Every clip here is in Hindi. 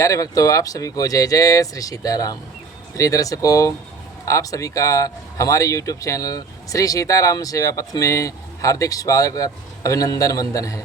प्यारे भक्तों, आप सभी को जय जय श्री सीताराम। प्रिय दर्शकों, आप सभी का हमारे YouTube चैनल श्री सीताराम सेवा पथ में हार्दिक स्वागत, अभिनंदन, वंदन है।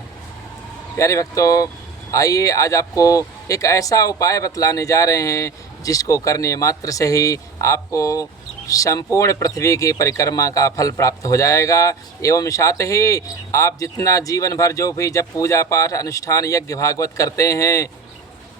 प्यारे भक्तों, आइए आज आपको एक ऐसा उपाय बतलाने जा रहे हैं जिसको करने मात्र से ही आपको संपूर्ण पृथ्वी की परिक्रमा का फल प्राप्त हो जाएगा एवं साथ ही आप जितना जीवन भर जो भी जब पूजा पाठ अनुष्ठान यज्ञ भागवत करते हैं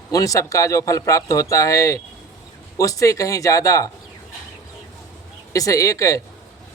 उन सब का जो फल प्राप्त होता है उससे कहीं ज़्यादा इसे एक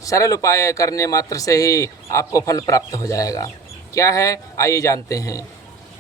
सरल उपाय करने मात्र से ही आपको फल प्राप्त हो जाएगा। क्या है, आइए जानते हैं।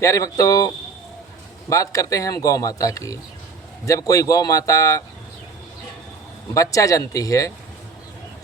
प्यारे भक्तों, बात करते हैं हम गौ माता की। जब कोई गौ माता बच्चा जनती है,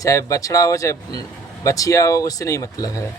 चाहे बछड़ा हो चाहे बछिया हो, उससे नहीं मतलब है।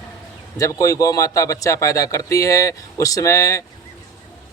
जब कोई गौ माता बच्चा पैदा करती है उस समय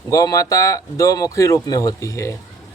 गौ माता दो मुखी रूप में होती है।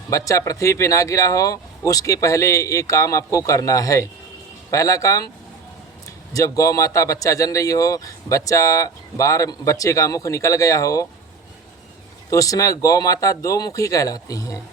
बच्चा पृथ्वी पे ना गिरा हो उसके पहले एक काम आपको करना है। पहला काम, जब गौ माता बच्चा जन रही हो, बच्चा बाहर बच्चे का मुख निकल गया हो, तो उस समय गौ माता दो मुखी कहलाती हैं।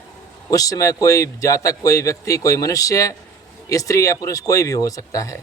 उस समय कोई जातक, कोई व्यक्ति, कोई मनुष्य, स्त्री या पुरुष कोई भी हो सकता है,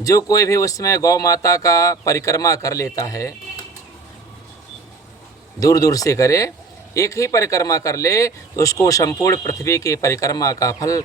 जो कोई भी उस समय गौ माता का परिक्रमा कर लेता है, दूर दूर से करे, एक ही परिक्रमा कर ले तो उसको संपूर्ण पृथ्वी की परिक्रमा का फल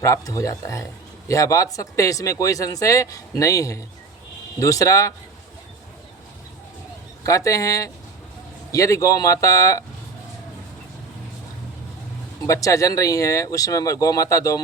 प्राप्त हो जाता है। यह बात सत्य है, इसमें कोई संशय नहीं है। दूसरा, कहते हैं यदि गौ माता बच्चा जन रही है उसमें गौ माता दो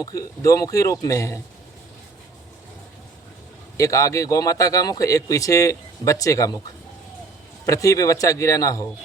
मुखी रूप में है। एक आगे गौ माता का मुख, एक पीछे बच्चे का मुख। पृथ्वी पे बच्चा गिरा ना हो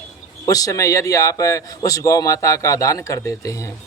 उस समय यदि आप उस गौ माता का दान कर देते हैं,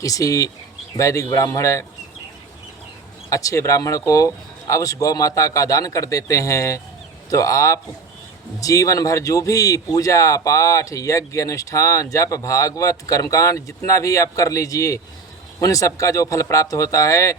किसी वैदिक ब्राह्मण, अच्छे ब्राह्मण को आप उस गौ माता का दान कर देते हैं, तो आप जीवन भर जो भी पूजा पाठ यज्ञ अनुष्ठान जप भागवत कर्मकांड जितना भी आप कर लीजिए, उन सब का जो फल प्राप्त होता है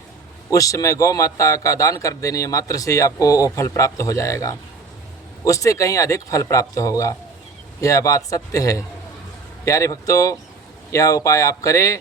उस समय गौ माता का दान कर देने मात्र से आपको वो फल प्राप्त हो जाएगा, उससे कहीं अधिक फल प्राप्त होगा। यह बात सत्य है। प्यारे भक्तों, यह उपाय आप करें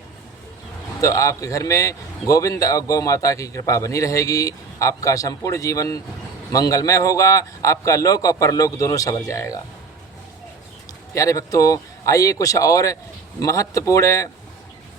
तो आपके घर में गोविंद और गौ माता की कृपा बनी रहेगी। आपका संपूर्ण जीवन मंगलमय होगा, आपका लोक और परलोक दोनों संवर जाएगा। प्यारे भक्तों, आइए कुछ और महत्वपूर्ण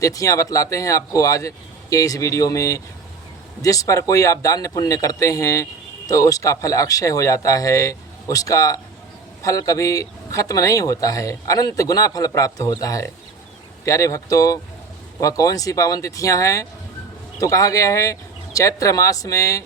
तिथियां बतलाते हैं आपको आज के इस वीडियो में। जिस पर कोई आप दान पुण्य करते हैं तो उसका फल अक्षय हो जाता है, उसका फल कभी ख़त्म नहीं होता है, अनंत गुना फल प्राप्त होता है। प्यारे भक्तों, वह कौन सी पावन तिथियां हैं? तो कहा गया है चैत्र मास में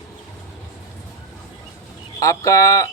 आपका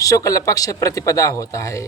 शुक्ल पक्ष प्रतिपदा होता है।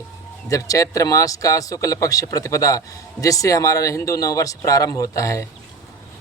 जब चैत्र मास का शुक्ल पक्ष प्रतिपदा, जिससे हमारा हिंदू नववर्ष प्रारंभ होता है,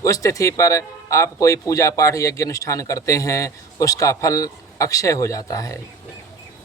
उस तिथि पर आप कोई पूजा पाठ यज्ञ अनुष्ठान करते हैं, उसका फल अक्षय हो जाता है।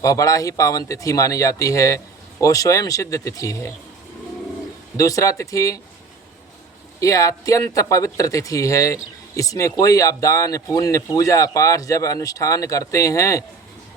वह बड़ा ही पावन तिथि मानी जाती है, वो स्वयं सिद्ध तिथि है। दूसरा तिथि, ये अत्यंत पवित्र तिथि है। इसमें कोई आप दान पुण्य पूजा पाठ जब अनुष्ठान करते हैं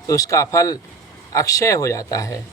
तो उसका फल अक्षय हो जाता है।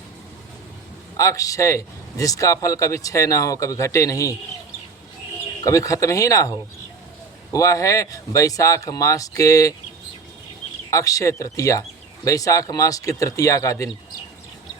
अक्षय, जिसका फल कभी क्षय ना हो, कभी घटे नहीं, कभी ख़त्म ही ना हो, वह है वैशाख मास के अक्षय तृतीया। वैशाख मास की तृतीया का दिन,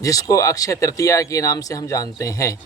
जिसको अक्षय तृतीया के नाम से हम जानते हैं।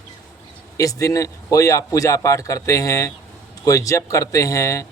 इस दिन कोई आप पूजा पाठ करते हैं, कोई जप करते हैं,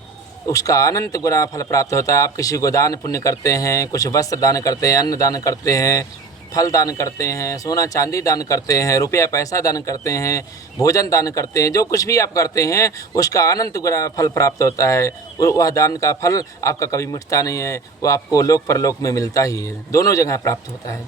उसका अनंत गुना फल प्राप्त होता है। आप किसी को दान पुण्य करते हैं, कुछ वस्त्र दान करते हैं, अन्न दान करते हैं, फल दान करते हैं, सोना चांदी दान करते हैं, रुपया पैसा दान करते हैं, भोजन दान करते हैं, जो कुछ भी आप करते हैं उसका अनंत गुना फल प्राप्त होता है। वह दान का फल आपका कभी मिटता नहीं है, वह आपको लोक परलोक में मिलता ही है, दोनों जगह प्राप्त होता है।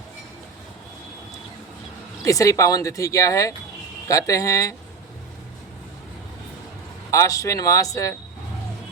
तीसरी पावन तिथि क्या है? कहते हैं आश्विन मास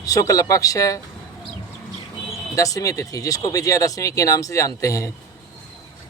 शुक्ल पक्ष दशमी तिथि, जिसको विजयादशमी के नाम से जानते हैं।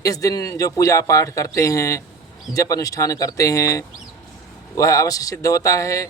इस दिन जो पूजा पाठ करते हैं, जप अनुष्ठान करते हैं, वह अवश्य सिद्ध होता है,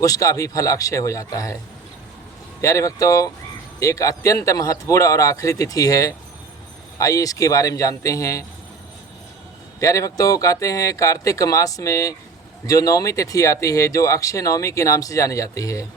उसका भी फल अक्षय हो जाता है। प्यारे भक्तों, एक अत्यंत महत्वपूर्ण और आखिरी तिथि है, आइए इसके बारे में जानते हैं। प्यारे भक्तों, कहते हैं कार्तिक मास में जो नवमी तिथि आती है, जो अक्षय नवमी के नाम से जानी जाती है,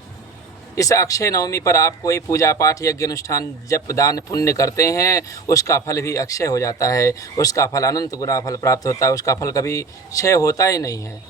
इस अक्षय नवमी पर आप कोई पूजा पाठ यज्ञ अनुष्ठान जप दान पुण्य करते हैं, उसका फल भी अक्षय हो जाता है, उसका फल अनंत गुना फल प्राप्त होता है, उसका फल कभी क्षय होता ही नहीं है।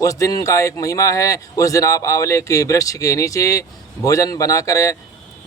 उस दिन का एक महिमा है। उस दिन आप आंवले के वृक्ष के नीचे भोजन बनाकर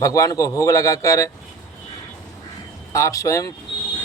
भगवान को भोग लगाकर आप स्वयं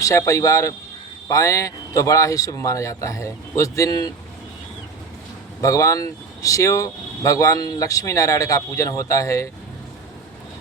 सपरिवार पाएँ तो बड़ा ही शुभ माना जाता है। उस दिन भगवान शिव, भगवान लक्ष्मी नारायण का पूजन होता है।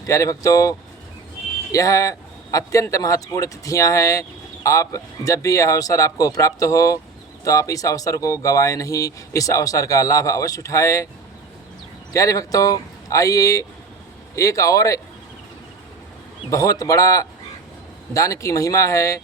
प्यारे भक्तों, यह अत्यंत महत्वपूर्ण तिथियां हैं। आप जब भी यह अवसर आपको प्राप्त हो तो आप इस अवसर को गंवाएं नहीं, इस अवसर का लाभ अवश्य उठाएं। प्यारे भक्तों, आइए एक और बहुत बड़ा दान की महिमा है।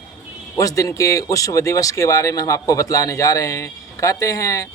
उस दिन के उस शुभ दिवस के बारे में हम आपको बतलाने जा रहे हैं। कहते हैं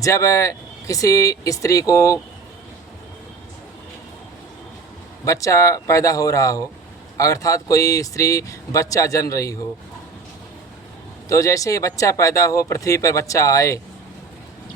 जब किसी स्त्री को बच्चा पैदा हो रहा हो, अर्थात कोई स्त्री बच्चा जन रही हो, तो जैसे ही बच्चा पैदा हो, पृथ्वी पर बच्चा आए,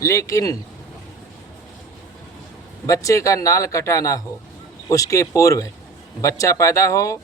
लेकिन बच्चे का नाल कटा ना हो, उसके पूर्व बच्चा पैदा हो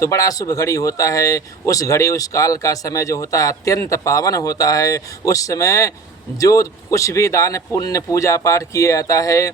तो बड़ा शुभ घड़ी होता है। उस घड़ी, उस काल का समय जो होता है अत्यंत पावन होता है। उस समय जो कुछ भी दान पुण्य पूजा पाठ किया जाता है,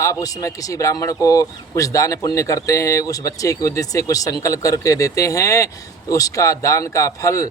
आप उस समय किसी ब्राह्मण को कुछ दान पुण्य करते हैं, उस बच्चे के उद्देश्य से कुछ संकल्प करके देते हैं, तो उसका दान का फल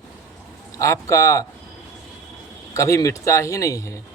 आपका कभी मिटता ही नहीं है।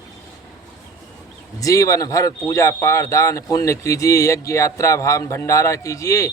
जीवन भर पूजा पाठ दान पुण्य कीजिए, यज्ञ यात्रा भाव भंडारा कीजिए,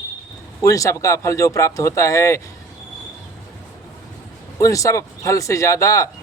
उन सब का फल जो प्राप्त होता है, उन सब फल से ज़्यादा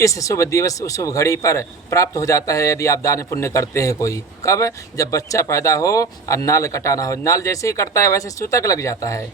इस शुभ दिवस, शुभ घड़ी पर प्राप्त हो जाता है यदि आप दान पुण्य करते हैं कोई। कब? जब बच्चा पैदा हो और नाल कटाना हो। नाल जैसे ही कटता है वैसे सूतक लग जाता है।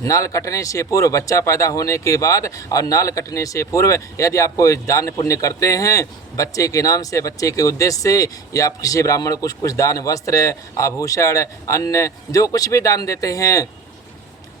नाल कटने से पूर्व, बच्चा पैदा होने के बाद और नाल कटने से पूर्व यदि आप कोई दान पुण्य करते हैं बच्चे के नाम से, बच्चे के उद्देश्य से, या आप किसी ब्राह्मण को कुछ दान, वस्त्र, आभूषण, अन्न, जो कुछ भी दान देते हैं,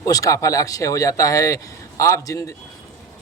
उसका फल अक्षय हो जाता है। आप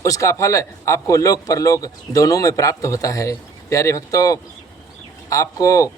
उसका फल आपको लोक परलोक दोनों में प्राप्त होता है। प्यारे भक्तों, आपको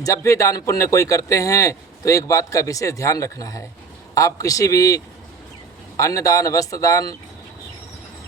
जब भी दान पुण्य कोई करते हैं तो एक बात का विशेष ध्यान रखना है। आप किसी भी अन्नदान, वस्त्र दान,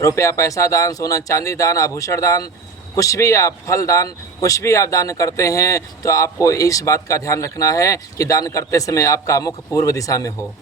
रुपया पैसा दान, सोना चांदी दान, आभूषण दान, कुछ भी आप फल दान, कुछ भी आप दान करते हैं तो आपको इस बात का ध्यान रखना है कि दान करते समय आपका मुख पूर्व दिशा में हो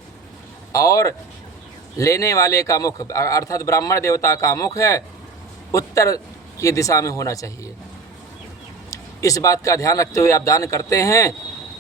और लेने वाले का मुख, अर्थात ब्राह्मण देवता का मुख है, उत्तर की दिशा में होना चाहिए। इस बात का ध्यान रखते हुए आप दान करते हैं।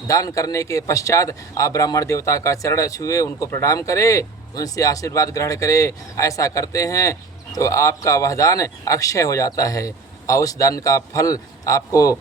दान करने के पश्चात आप ब्राह्मण देवता का चरण छुए, उनको प्रणाम करें, उनसे आशीर्वाद ग्रहण करें। ऐसा करते हैं तो आपका वह दान अक्षय हो जाता है और उस दान का फल आपको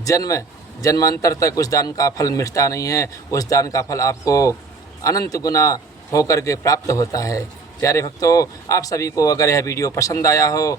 जन्मांतर तक उस दान का फल मिटता नहीं है। उस दान का फल आपको अनंत गुना होकर के प्राप्त होता है। प्यारे भक्तों, आप सभी को अगर यह वीडियो पसंद आया हो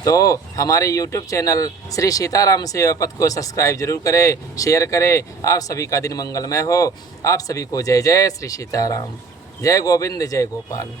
तो हमारे YouTube चैनल श्री सीताराम सेवा पथ को सब्सक्राइब जरूर करें, शेयर करें। आप सभी का दिन मंगलमय हो। आप सभी को जय जय श्री सीताराम, जय गोविंद, जय गोपाल।